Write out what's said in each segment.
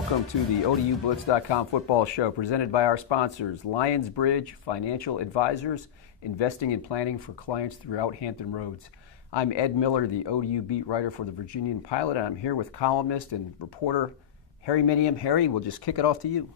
Welcome to the ODUblitz.com football show presented by our sponsors, Lionsbridge Financial Advisors, investing and planning for clients throughout Hampton Roads. I'm Ed Miller, the ODU beat writer for the Virginian-Pilot, and I'm here with columnist and reporter Harry Minium. Harry, we'll just kick it off to you.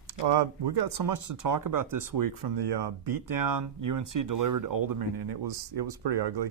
We got so much to talk about this week, from the beatdown UNC delivered to Old Dominion. It was pretty ugly.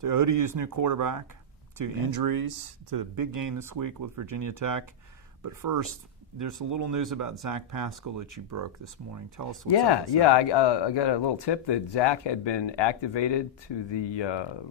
To ODU's new quarterback, to injuries, to the big game this week with Virginia Tech. But first, there's a little news about Zach Pascal that you broke this morning. Tell us what's up. I got a little tip that Zach had been activated to the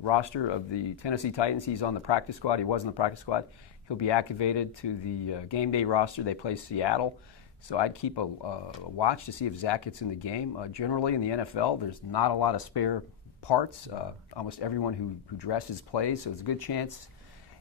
roster of the Tennessee Titans. He's on the practice squad. He was on the practice squad. He'll be activated to the game day roster. They play Seattle. So I'd keep a watch to see if Zach gets in the game. Generally in the NFL, there's not a lot of spare parts. Almost everyone who dresses plays, so it's a good chance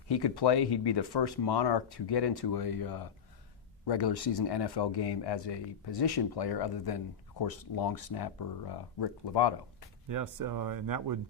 he could play. He'd be the first Monarch to get into a regular season NFL game as a position player, other than, of course, long snapper Rick Lovato. Yes, and that would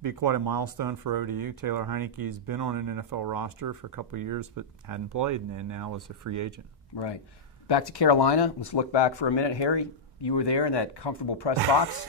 be quite a milestone for ODU. Taylor Heineke's been on an NFL roster for a couple of years, but hadn't played, and now is a free agent. Right. Back to Carolina. Let's look back for a minute. Harry, you were there in that comfortable press box.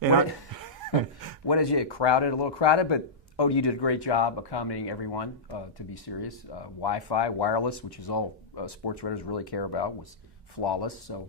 What is you? A little crowded, but ODU did a great job accommodating everyone, to be serious. Wi-Fi, wireless, which is all sports writers really care about, was flawless, so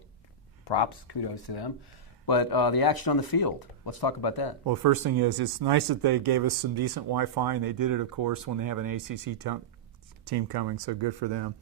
props, kudos to them. But the action on the field, let's talk about that. Well, the first thing is, it's nice that they gave us some decent Wi-Fi, and they did it, of course, when they have an ACC team coming, so good for them.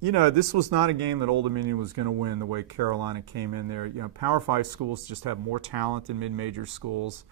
This was not a game that Old Dominion was going to win the way Carolina came in there. Power 5 schools just have more talent than mid-major schools.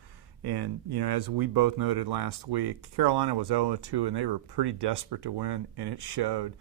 And, as we both noted last week, Carolina was 0-2, and they were pretty desperate to win, and it showed.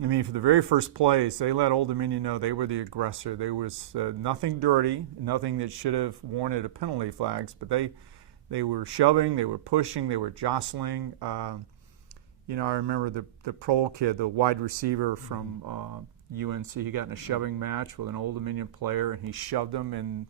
I mean, for the very first plays, they let Old Dominion know they were the aggressor. There was nothing dirty, nothing that should have warranted a penalty flags, but they were shoving, they were pushing, they were jostling. I remember the Prohl kid, the wide receiver from UNC, he got in a shoving match with an Old Dominion player, and he shoved him, and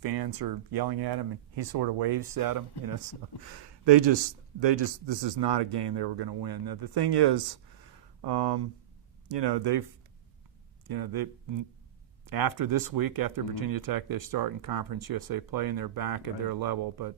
fans are yelling at him, and he sort of waves at him. So this is not a game they were going to win. Now the thing is, after this week, after Virginia Tech, they start in Conference USA play, and they're back at their level. But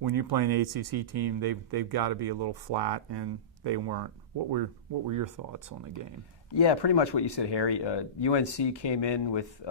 when you play an ACC team, they've got to be a little flat, and they weren't. What were your thoughts on the game? Yeah, pretty much what you said, Harry. UNC came in with,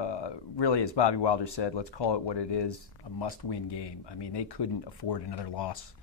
really, as Bobby Wilder said, let's call it what it is, a must-win game. I mean, they couldn't afford another loss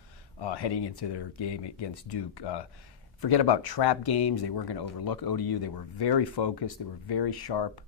heading into their game against Duke. Forget about trap games. They weren't going to overlook ODU. They were very focused. They were very sharp.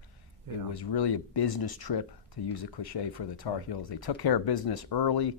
Yeah. It was really a business trip, to use a cliche, for the Tar Heels. They took care of business early.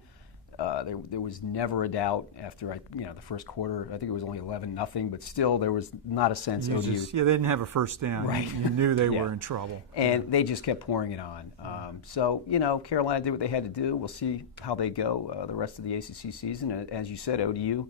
There was never a doubt after the first quarter. I think it was only 11-0, but still there was not a sense ODU. They didn't have a first down. Right. You knew they were in trouble. And they just kept pouring it on. So Carolina did what they had to do. We'll see how they go the rest of the ACC season. As you said, ODU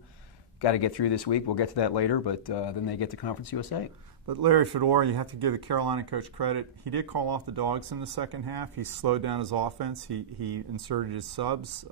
got to get through this week. We'll get to that later, but then they get to Conference USA. But Larry Fedora, you have to give the Carolina coach credit. He did call off the dogs in the second half. He slowed down his offense. He inserted his subs.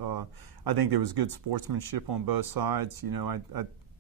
I think there was good sportsmanship on both sides.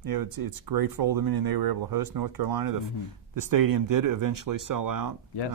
It's great for Old Dominion. They were able to host North Carolina. The stadium did eventually sell out. Yes.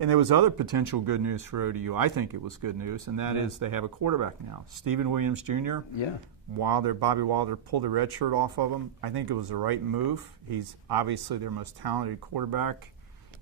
And there was other potential good news for ODU. I think it was good news, and that is they have a quarterback now, Stephen Williams Jr. Yeah. Bobby Wilder pulled the red shirt off of him. I think it was the right move. He's obviously their most talented quarterback.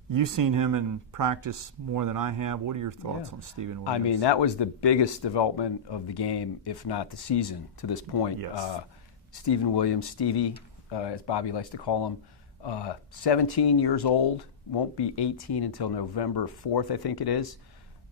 You've seen him in practice more than I have. What are your thoughts on Stephen Williams? I mean, that was the biggest development of the game, if not the season, to this point. Yes. Stephen Williams, Stevie, as Bobby likes to call him, 17 years old, won't be 18 until November 4th, I think it is.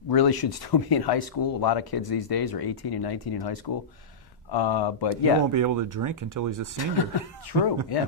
Really should still be in high school. A lot of kids these days are 18 and 19 in high school. But yeah, he won't be able to drink until he's a senior. True, yeah.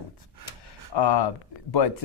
But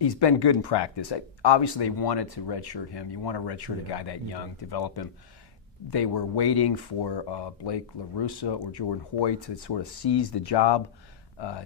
he's been good in practice. Obviously, they wanted to redshirt him. You want to redshirt a guy that young, develop him. They were waiting for Blake LaRussa or Jordan Hoy to sort of seize the job.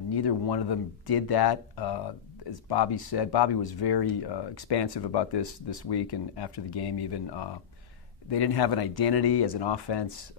Neither one of them did that. As Bobby said, Bobby was very expansive about this week and after the game even. They didn't have an identity as an offense.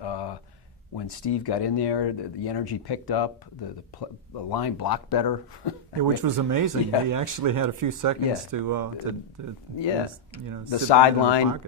when Steve got in there, the energy picked up, the line blocked better. Yeah, which was amazing. Yeah. He actually had a few seconds to The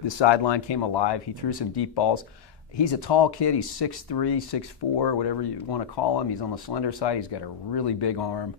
sideline came alive. He threw some deep balls. He's a tall kid. He's 6'3", 6'4", whatever you want to call him. He's on the slender side. He's got a really big arm.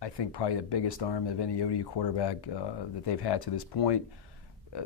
I think probably the biggest arm of any ODU quarterback that they've had to this point.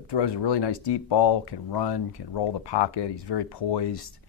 Throws a really nice deep ball, can run, can roll the pocket. He's very poised.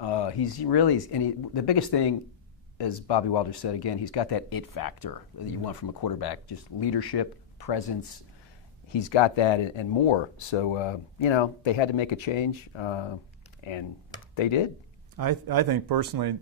The biggest thing, as Bobby Wilder said again, he's got that it factor that you want from a quarterback, just leadership, presence. He's got that and more. So, they had to make a change, and they did. I think personally,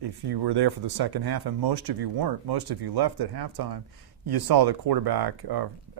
if you were there for the second half, and most of you weren't, most of you left at halftime, you saw the quarterback,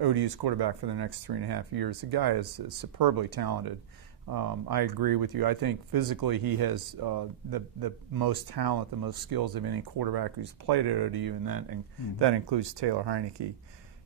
ODU's quarterback for the next 3.5 years. The guy is superbly talented. I agree with you. I think physically he has the most talent, the most skills of any quarterback who's played at ODU, and that includes Taylor Heineke.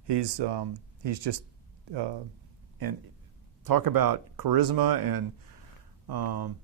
He's just and talk about charisma and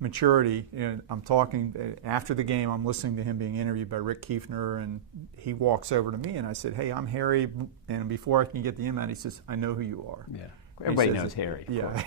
maturity. And I'm talking after the game. I'm listening to him being interviewed by Rick Kiefner, and he walks over to me and I said, "Hey, I'm Harry." And before I can get the out, he says, "I know who you are." Yeah, everybody knows Harry. Yeah.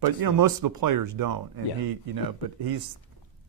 But most of the players don't, and yeah. But he's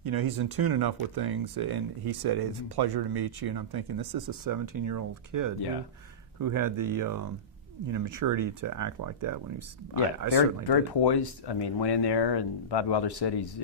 in tune enough with things, and he said, "It's a pleasure to meet you." And I'm thinking, this is a 17-year-old kid who had the maturity to act like that when he's. Yeah, I very poised. I mean, went in there, and Bobby Wilder said he's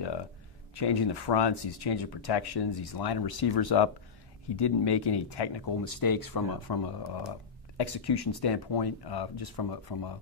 changing the fronts, he's changing protections, he's lining receivers up. He didn't make any technical mistakes from a execution standpoint, just from a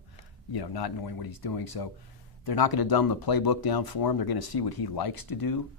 not knowing what he's doing. So. They're not going to dumb the playbook down for him. They're going to see what he likes to do,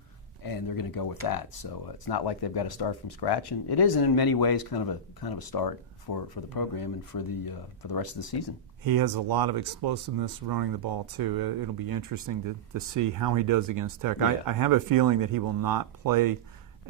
and they're going to go with that. So it's not like they've got to start from scratch, and it is in many ways kind of a start for the program and for the rest of the season. He has a lot of explosiveness running the ball too. It'll be interesting to see how he does against Tech. Yeah. I have a feeling that he will not play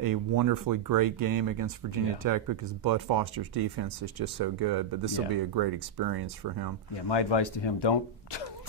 a wonderfully great game against Virginia Tech because Bud Foster's defense is just so good. But this will be a great experience for him. Yeah, my advice to him: don't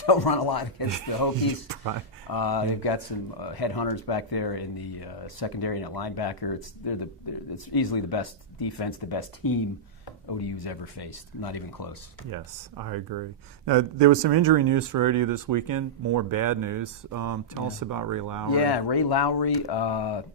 run a lot against the Hokies. Right. They've got some headhunters back there in the secondary and at linebacker. It's easily the best defense, the best team ODU's ever faced. Not even close. Yes, I agree. Now, there was some injury news for ODU this weekend. More bad news. Tell us about Ray Lowry. Yeah, Ray Lowry.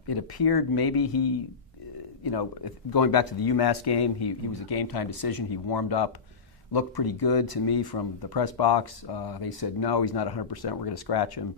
It appeared maybe he, going back to the UMass game, he was a game time decision. He warmed up, looked pretty good to me from the press box. They said no, he's not 100%. We're going to scratch him.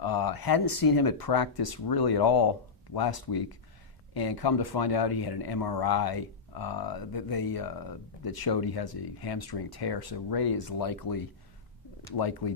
Hadn't seen him at practice really at all last week, and come to find out he had an MRI. That showed he has a hamstring tear, so Ray is likely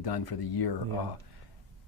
done for the year. Yeah.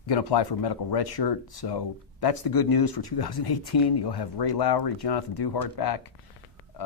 Going to apply for a medical red shirt, so that's the good news for 2018. You'll have Ray Lowry, Jonathan Duhart back,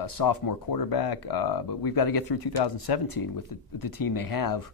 sophomore quarterback, but we've got to get through 2017 with the team they have.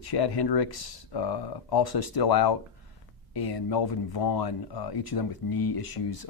Chad Hendricks also still out, and Melvin Vaughn, each of them with knee issues.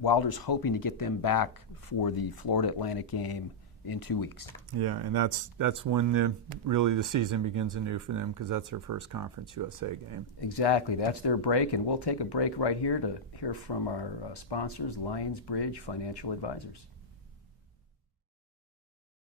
Wilder's hoping to get them back for the Florida Atlantic game in 2 weeks. Yeah, and that's when really the season begins anew for them because that's their first Conference USA game. Exactly, that's their break, and we'll take a break right here to hear from our sponsors, Lions Bridge Financial Advisors.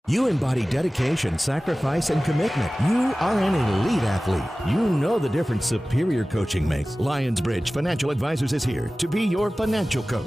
You embody dedication, sacrifice, and commitment. You are an elite athlete. You know the difference superior coaching makes. Lions Bridge Financial Advisors is here to be your financial coach.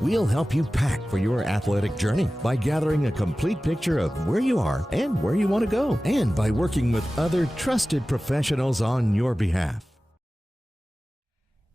We'll help you pack for your athletic journey by gathering a complete picture of where you are and where you want to go, and by working with other trusted professionals on your behalf.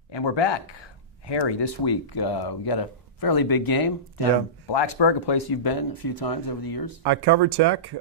And we're back. Harry, this week we got a fairly big game down in Blacksburg, a place you've been a few times over the years. I covered Tech. As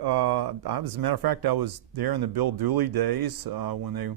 a matter of fact, I was there in the Bill Dooley days when they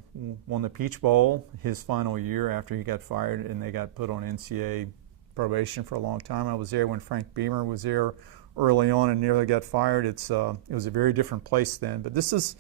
won the Peach Bowl, his final year after he got fired and they got put on NCAA probation for a long time. I was there when Frank Beamer was there early on and nearly got fired. It was a very different place then. But this is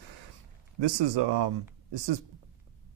the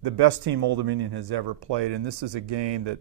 best team Old Dominion has ever played, and this is a game that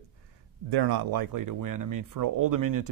they're not likely to win. I mean, for Old Dominion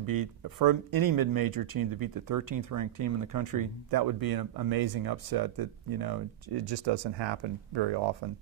for any mid-major team to beat the 13th ranked team in the country, that would be an amazing upset that, it just doesn't happen very often.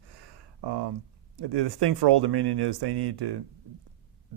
The thing for Old Dominion is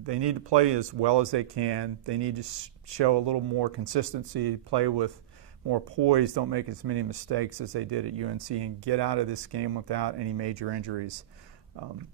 they need to play as well as they can. They need to show a little more consistency, play with more poise, don't make as many mistakes as they did at UNC, and get out of this game without any major injuries.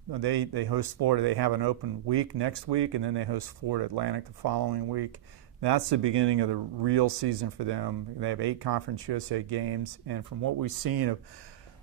They host Florida. They have an open week next week, and then they host Florida Atlantic the following week. That's the beginning of the real season for them. They have 8 Conference USA games, and from what we've seen of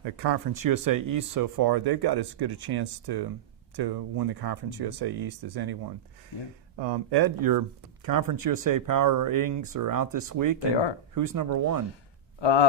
the Conference USA East so far, they've got as good a chance to win the Conference USA East as anyone. Yeah. Ed, your Conference USA power ratings are out this week. They are. Who's number 1?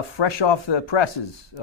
Fresh off the presses,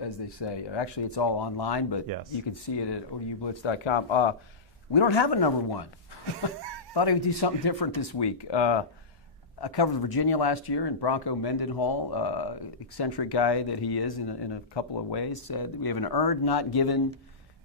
as they say. Actually, it's all online, but yes, you can see it at odublitz.com. We don't have a number 1. Thought I would do something different this week. I covered Virginia last year, and Bronco Mendenhall, eccentric guy that he is in a couple of ways, said we have an earned, not given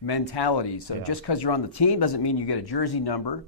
mentality. So just because you're on the team doesn't mean you get a jersey number.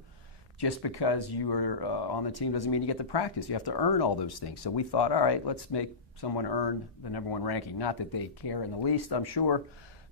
Just because you are on the team doesn't mean you get to practice. You have to earn all those things. So we thought, all right, let's make someone earn the number 1 ranking. Not that they care in the least, I'm sure.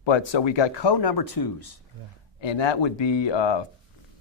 But so we got co-number 2s. Yeah. And that would be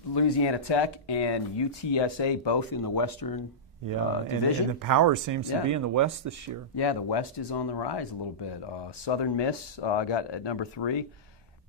Louisiana Tech and UTSA, both in the Western division. And the power seems to be in the West this year. Yeah, the West is on the rise a little bit. Southern Miss got at number 3.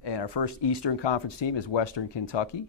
And our first Eastern Conference team is Western Kentucky,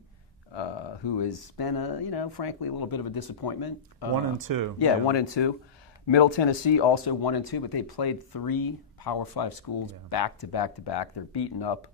who has been, frankly, a little bit of a disappointment. 1 and 2. Yeah, 1 and 2. Middle Tennessee also 1 and 2, but they played 3 Power 5 schools back to back to back. They're beaten up.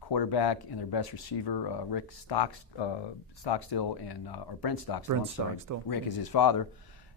Quarterback and their best receiver, Rick Stockstill and or Brent Stockstill. Brent Stockstill. Rick is his father,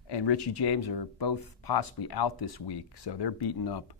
and Richie James are both possibly out this week, so they're beaten up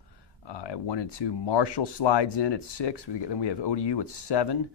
at 1 and 2. Marshall slides in at 6. Then we have ODU at 7.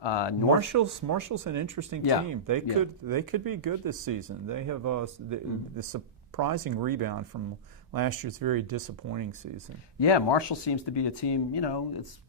Marshall's an interesting team. They could be good this season. They have the surprising rebound from last year's very disappointing season. Yeah, Marshall seems to be a team. It's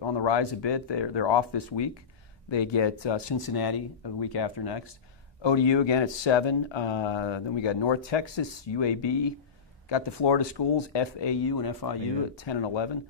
on the rise a bit. They're off this week. They get Cincinnati the week after next. ODU again at 7. Then we got North Texas, UAB. Got the Florida schools, FAU and FIU at 10 and 11.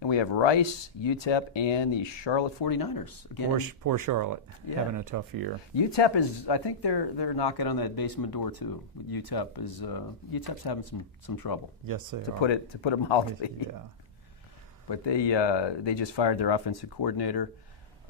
And we have Rice, UTEP, and the Charlotte 49ers. Again, poor Charlotte, having a tough year. UTEP is, I think they're knocking on that basement door too. UTEP's having some trouble. Yes, they are. To put it mildly. Yeah. But they just fired their offensive coordinator,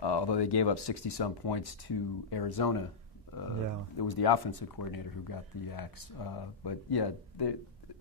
although they gave up 60-some points to Arizona. It was the offensive coordinator who got the axe. But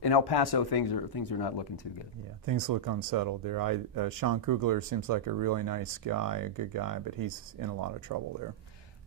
in El Paso, things are not looking too good. Yeah, things look unsettled there. Sean Kugler seems like a really nice guy, a good guy, but he's in a lot of trouble there.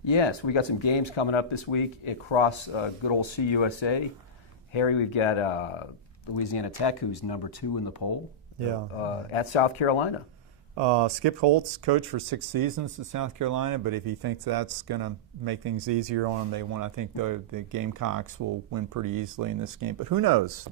Yes, we got some games coming up this week across good old CUSA. Harry, we've got Louisiana Tech, who's number 2 in the poll. Yeah. At South Carolina. Skip Holtz coached for 6 seasons at South Carolina, but if he thinks that's going to make things easier on him, I think the Gamecocks will win pretty easily in this game. But who knows?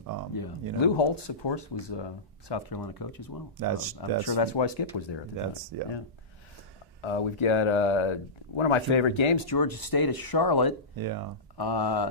Lou Holtz, of course, was a South Carolina coach as well. I'm sure that's why Skip was there at the time. We've got one of my favorite games, Georgia State at Charlotte. Yeah.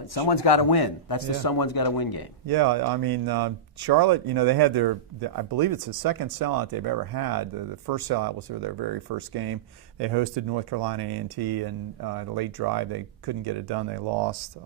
Someone's got to win. That's the someone's got to win game. Yeah, I mean, Charlotte, they had I believe it's the second sellout they've ever had. The first sellout was their very first game. They hosted North Carolina A&T, and the late drive, they couldn't get it done. They lost.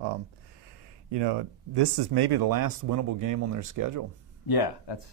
This is maybe the last winnable game on their schedule. Yeah, that's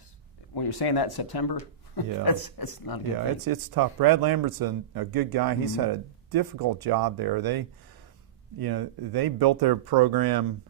when you're saying that in September. Yeah, that's not a good thing. It's tough. Brad Lambert's a good guy. He's had a difficult job there. They built their program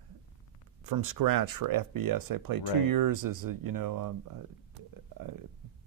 from scratch for FBS. They played 2 years as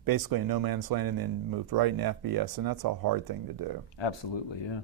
basically in no man's land, and then moved right in FBS, and that's a hard thing to do. Absolutely, yeah.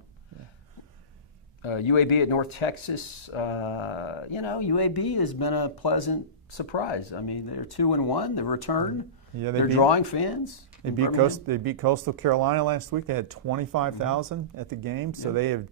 UAB at North Texas. UAB has been a pleasant surprise. I mean, they're 2-1. The return. Yeah, they're drawing fans. They beat Coastal Carolina last week. They had 25,000 at the game, so they have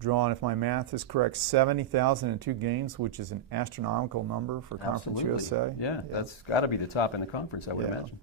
drawn, if my math is correct, 70,000 in 2 games, which is an astronomical number for Conference USA. Yeah, that's got to be the top in the conference, I would imagine.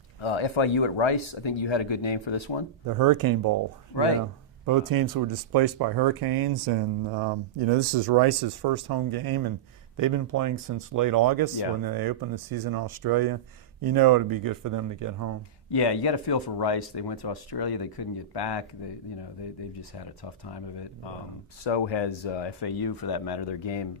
FIU at Rice, I think you had a good name for this one. The Hurricane Bowl. Right. Both teams were displaced by hurricanes, and this is Rice's first home game, and they've been playing since late August when they opened the season in Australia. It'd be good for them to get home. Yeah, you got to feel for Rice. They went to Australia. They couldn't get back. They've just had a tough time of it. Yeah. So has FAU, for that matter. Their game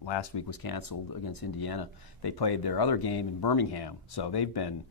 last week was canceled against Indiana. They played their other game in Birmingham, so they've been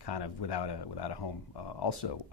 kind of without a home also.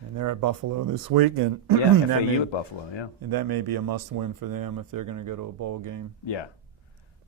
And they're at Buffalo this week, and yeah, FAU at Buffalo. Yeah, and that may be a must-win for them if they're going to go to a bowl game. Yeah.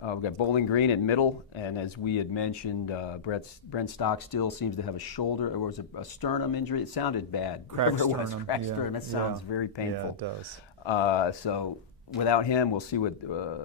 We've got Bowling Green at middle, and as we had mentioned, Brent Stockstill seems to have a shoulder, or was it a sternum injury? It sounded bad. Cracked sternum. Cracked sternum. That sounds very painful. Yeah, it does. So without him, we'll see what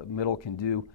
middle can do.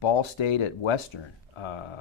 Ball State at Western.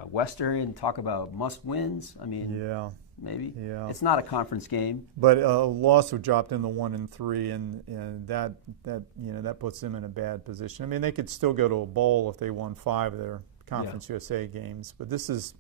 Western, talk about must-wins. I mean, yeah. Maybe. Yeah. It's not a conference game. But loss would drop them to 1-3, and that puts them in a bad position. I mean, they could still go to a bowl if they won 5 of their Conference USA games. But this is,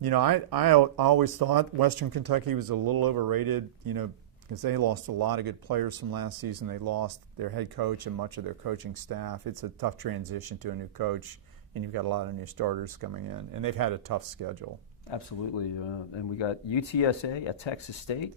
I always thought Western Kentucky was a little overrated, because they lost a lot of good players from last season. They lost their head coach and much of their coaching staff. It's a tough transition to a new coach, and you've got a lot of new starters coming in, and they've had a tough schedule. Absolutely, and we got UTSA at Texas State.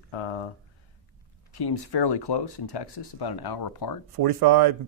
Teams fairly close in Texas, about an hour apart. 45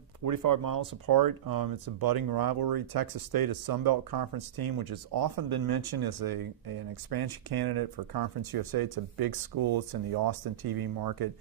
miles apart. It's a budding rivalry. Texas State, a Sun Belt Conference team, which has often been mentioned as an expansion candidate for Conference USA. It's a big school. It's in the Austin TV market.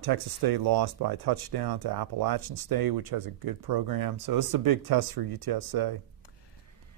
Texas State lost by a touchdown to Appalachian State, which has a good program. So this is a big test for UTSA.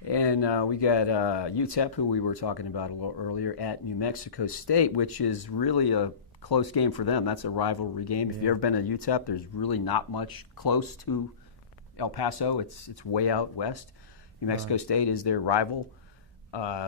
And we got UTEP, who we were talking about a little earlier, at New Mexico State, which is really a close game for them. That's a rivalry game. If you've ever been to UTEP, there's really not much close to El Paso. It's way out west. New Mexico State is their rival.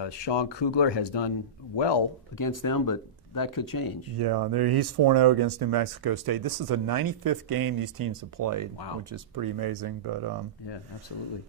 Sean Kugler has done well against them, but that could change. Yeah, he's 4-0 against New Mexico State. This is the 95th game these teams have played, which is pretty amazing. But yeah, absolutely.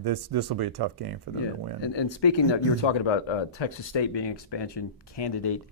This will be a tough game for them to win. And speaking of, you were talking about Texas State being an expansion candidate.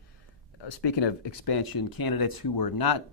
Speaking of expansion candidates who were not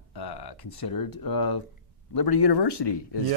considered, Liberty University has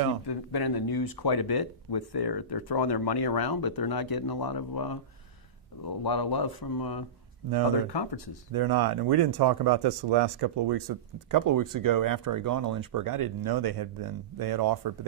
been in the news quite a bit. With they're throwing their money around, but they're not getting a lot of love from other conferences. They're not, and we didn't talk about this the last couple of weeks. A couple of weeks ago, after I'd gone to Lynchburg, I didn't know they had offered, but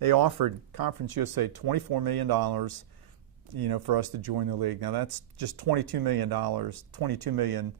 they offered Conference USA $24 million, for us to join the league. Now that's just $22 million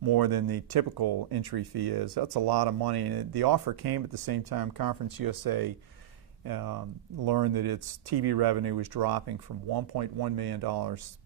more than the typical entry fee is. That's a lot of money, and the offer came at the same time Conference USA learned that its TV revenue was dropping from $1.1 million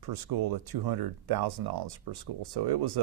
per school to $200,000 per school. So it was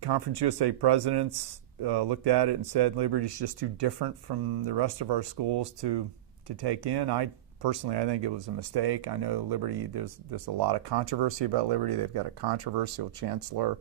Conference USA presidents looked at it and said, Liberty's just too different from the rest of our schools to take in. Personally, I think it was a mistake. I know Liberty, there's a lot of controversy about Liberty. They've got a controversial chancellor.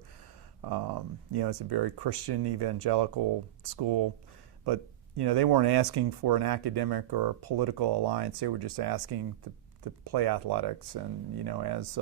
It's a very Christian evangelical school. But they weren't asking for an academic or a political alliance. They were just asking to play athletics. And, as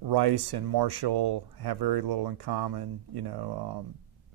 Rice and Marshall have very little in common,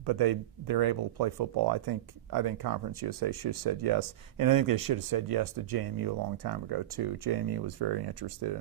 but they're able to play football. I think Conference USA should have said yes. And I think they should have said yes to JMU a long time ago, too. JMU was very interested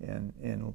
in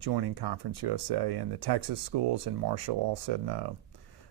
joining Conference USA. And the Texas schools and Marshall all said no.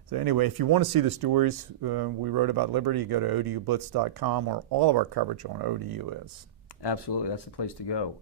So anyway, if you want to see the stories we wrote about Liberty, go to odublitz.com, where all of our coverage on ODU is. Absolutely, that's the place to go.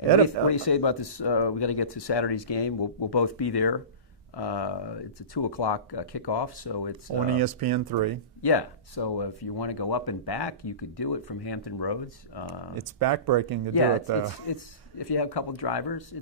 What do you say about this? We got to get to Saturday's game. We'll both be there. It's a 2:00 kickoff, so it's on ESPN3. Yeah, so if you want to go up and back, you could do it from Hampton Roads. It's backbreaking to do it, though. It's if you have a couple of drivers,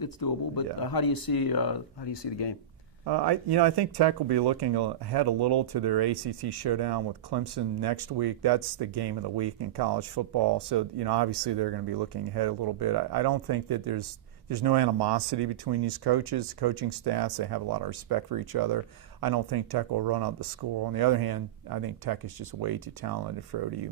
it's doable. But how do you see the game? I think Tech will be looking ahead a little to their ACC showdown with Clemson next week. That's the game of the week in college football. So, obviously they're going to be looking ahead a little bit. I don't think that there's no animosity between these coaches, coaching staffs. They have a lot of respect for each other. I don't think Tech will run out the score. On the other hand, I think Tech is just way too talented for ODU.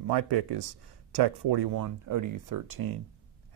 My pick is Tech 41, ODU 13.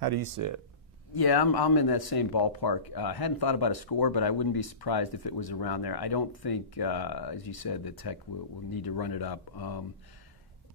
How do you see it? Yeah, I'm in that same ballpark. I hadn't thought about a score, but I wouldn't be surprised if it was around there. I don't think, as you said, that Tech will need to run it up.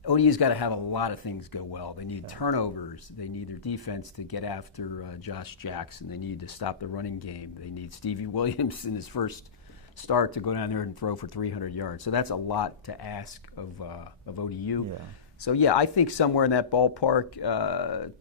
ODU's got to have a lot of things go well. They need turnovers. They need their defense to get after Josh Jackson. They need to stop the running game. They need Stevie Williams in his first start to go down there and throw for 300 yards. So that's a lot to ask of ODU. Yeah. So, yeah, I think somewhere in that ballpark,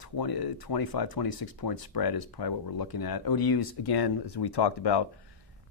25, 26-point spread is probably what we're looking at. ODU's, again, as we talked about,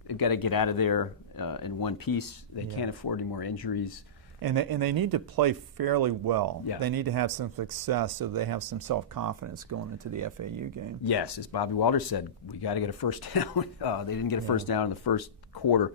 they've got to get out of there in one piece. They can't afford any more injuries. And they need to play fairly well. Yeah. They need to have some success so they have some self-confidence going into the FAU game. Yes, as Bobby Walter said, we got to get a first down. They didn't get a first down in the first quarter.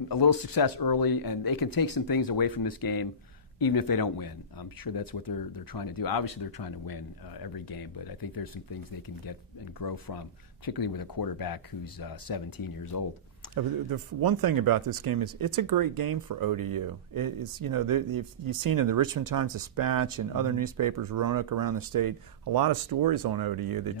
A little success early, and they can take some things away from this game, even if they don't win. I'm sure that's what they're trying to do. Obviously, they're trying to win every game, but I think there's some things they can get and grow from, particularly with a quarterback who's 17 years old. The one thing about this game is it's a great game for ODU. It's, you've seen in the Richmond Times-Dispatch and other newspapers, Roanoke around the state, a lot of stories on ODU that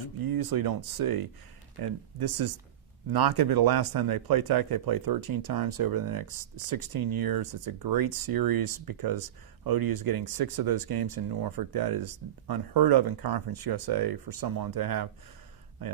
you usually don't see. And this is not going to be the last time they play Tech. They play 13 times over the next 16 years. It's a great series because ODU is getting 6 of those games in Norfolk. That is unheard of in Conference USA for someone to have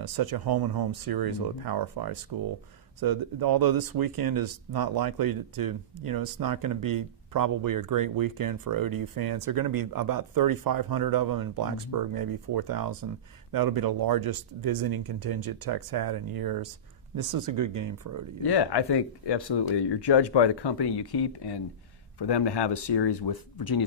such a home-and-home series with a Power 5 school. So although this weekend is not likely to, it's not going to be probably a great weekend for ODU fans. There are going to be about 3,500 of them in Blacksburg, maybe 4,000. That'll be the largest visiting contingent Tech's had in years. This is a good game for ODU. Yeah, I think absolutely. You're judged by the company you keep, and for them to have a series with Virginia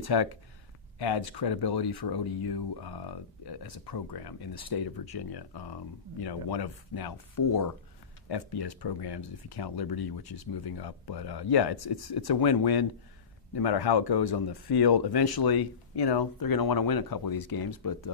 Tech adds credibility for ODU as a program in the state of Virginia. One of now 4 FBS programs, if you count Liberty, which is moving up. But it's a win-win, no matter how it goes on the field. Eventually, they're going to want to win a couple of these games, but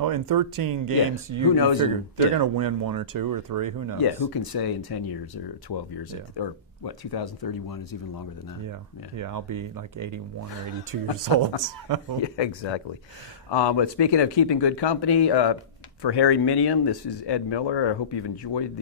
in 13 games, who knows? Figure they're going to win 1 or 2 or 3. Who knows? Yeah, who can say in 10 years or 12 years, or what? 2031 is even longer than that. Yeah. I'll be like 81 or 82 years old. So. Yeah, exactly. But speaking of keeping good company. For Harry Minium, this is Ed Miller. I hope you've enjoyed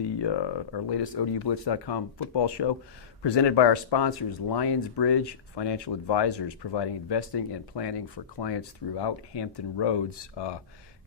our latest ODUblitz.com football show, presented by our sponsors, Lions Bridge Financial Advisors, providing investing and planning for clients throughout Hampton Roads.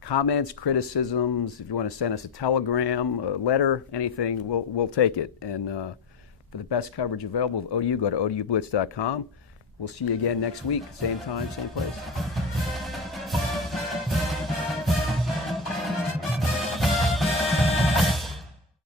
Comments, criticisms, if you want to send us a telegram, a letter, anything, we'll take it. And for the best coverage available of ODU, go to ODUblitz.com. We'll see you again next week, same time, same place.